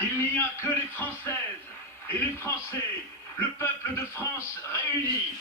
Il n'y a que les Françaises et les Français, le peuple de France réuni.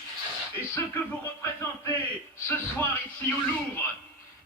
Et ce que vous représentez ce soir ici au Louvre,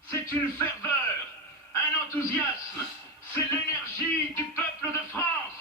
c'est une ferveur, un enthousiasme, c'est l'énergie du peuple de France.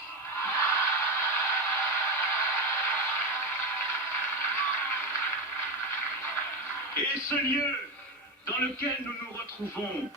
Et ce lieu dans lequel nous nous retrouvons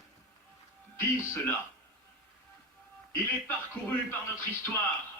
dit cela. Il est parcouru par notre histoire,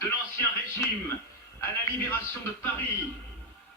de l'Ancien Régime à la libération de Paris,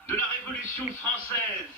de la Révolution française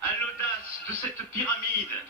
à l'audace de cette pyramide.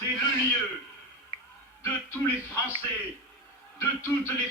C'est le lieu de tous les Français, de toutes les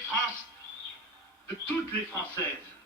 Françaises.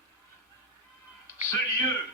Ce lieu,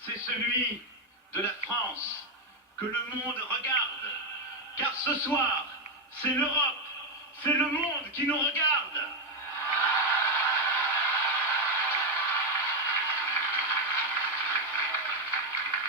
c'est celui de la France que le monde regarde, car ce soir, c'est l'Europe, c'est le monde qui nous regarde.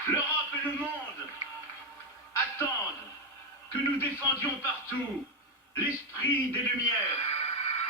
L'Europe et le monde attendent que nous défendions partout l'esprit des Lumières,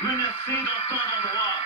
menacé dans tant d'endroits.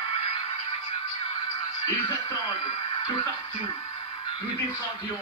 Ils attendent que partout nous défendions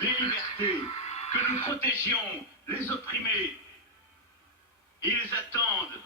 les libertés, que nous protégions les opprimés. Ils attendent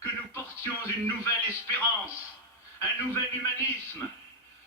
que nous portions une nouvelle espérance, un nouvel humanisme,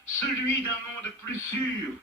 celui d'un monde plus sûr,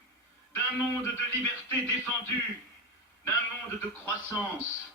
d'un monde de liberté défendue, d'un monde de croissance,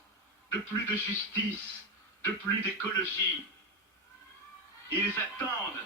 de plus de justice, de plus d'écologie. Ils attendent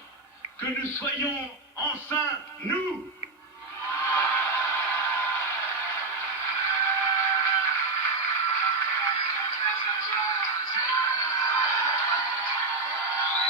que nous soyons enfin nous.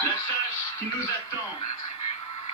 La tâche qui nous attend,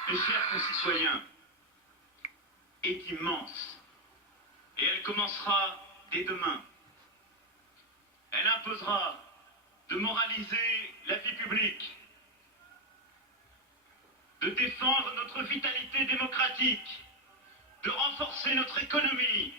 mes chers concitoyens, est immense. Et elle commencera dès demain. Elle imposera de moraliser la vie publique, de défendre notre vitalité démocratique, de renforcer notre économie,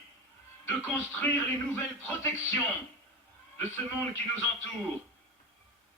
de construire les nouvelles protections de ce monde qui nous entoure,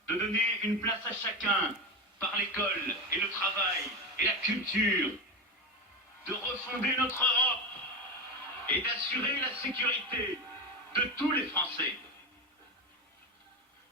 de donner une place à chacun par l'école et le travail et la culture, de refonder notre Europe et d'assurer la sécurité de tous les Français.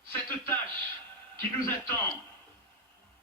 Cette tâche qui nous attend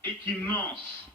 est immense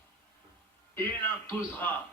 et elle imposera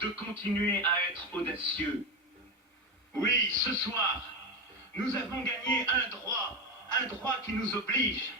de continuer à être audacieux. Oui, ce soir, nous avons gagné un droit qui nous oblige.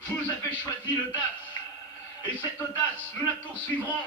Vous avez choisi l'audace, et cette audace, nous la poursuivrons.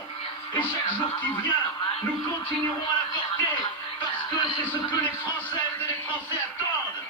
Et chaque jour qui vient, nous continuerons à la porter, parce que c'est ce que les Françaises et les Français attendent,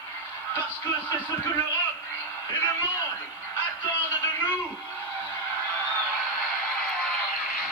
parce que c'est ce que l'Europe et le monde attendent de nous.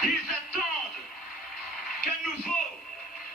Ils attendent qu'à nouveau,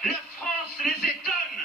la France les étonne,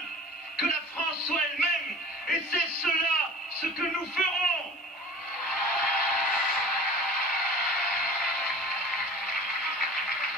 que la France soit elle-même, et c'est cela ce que nous ferons.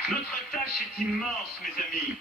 Notre tâche est immense, mes amis,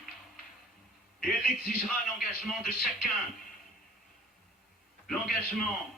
et elle exigera l'engagement de chacun, l'engagement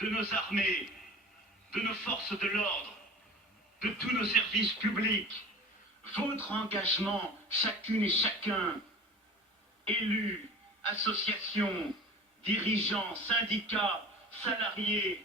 de nos armées, de nos forces de l'ordre, de tous nos services publics, votre engagement, chacune et chacun, élus, associations, dirigeants, syndicats, salariés,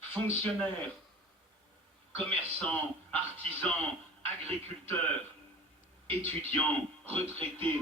fonctionnaires, commerçants, artisans, agriculteurs, étudiants, retraités.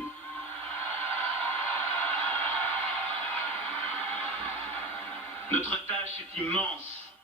Notre tâche est immense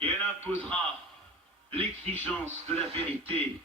et elle imposera l'exigence de la vérité,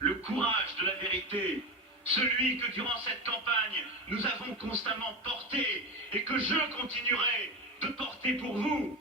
le courage de la vérité, celui que durant cette campagne nous avons constamment porté et que je continuerai de porter pour vous.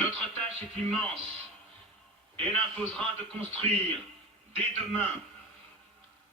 Notre tâche est immense et elle imposera de construire dès demain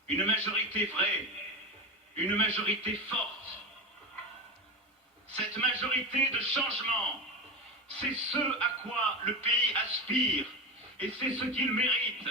une majorité vraie, une majorité forte. Cette majorité de changement, c'est ce à quoi le pays aspire et c'est ce qu'il mérite.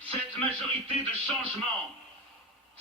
Cette majorité de changement,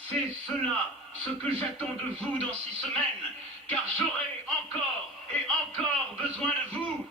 C'est cela ce que j'attends de vous dans 6 semaines, car j'aurai encore et encore besoin de vous.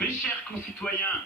Mes chers concitoyens,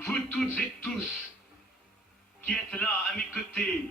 vous toutes et tous qui êtes là à mes côtés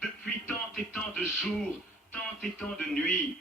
depuis tant et tant de jours, tant et tant de nuits,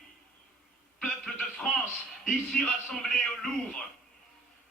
peuple de France, ici rassemblés au Louvre,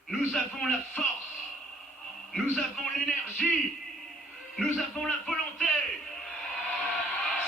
nous avons la force, nous avons l'énergie, nous avons la volonté,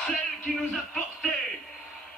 celle qui nous a portés,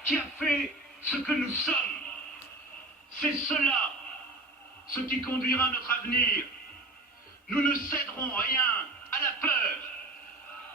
qui a fait ce que nous sommes. C'est cela, ce qui conduira notre avenir. Nous ne céderons rien à la peur,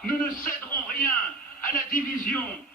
nous ne céderons rien à la division,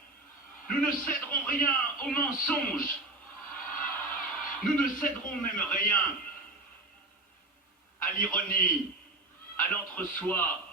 nous ne céderons rien aux mensonges, nous ne céderons même rien à l'ironie, à l'entre-soi,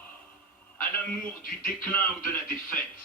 à l'amour du déclin ou de la défaite.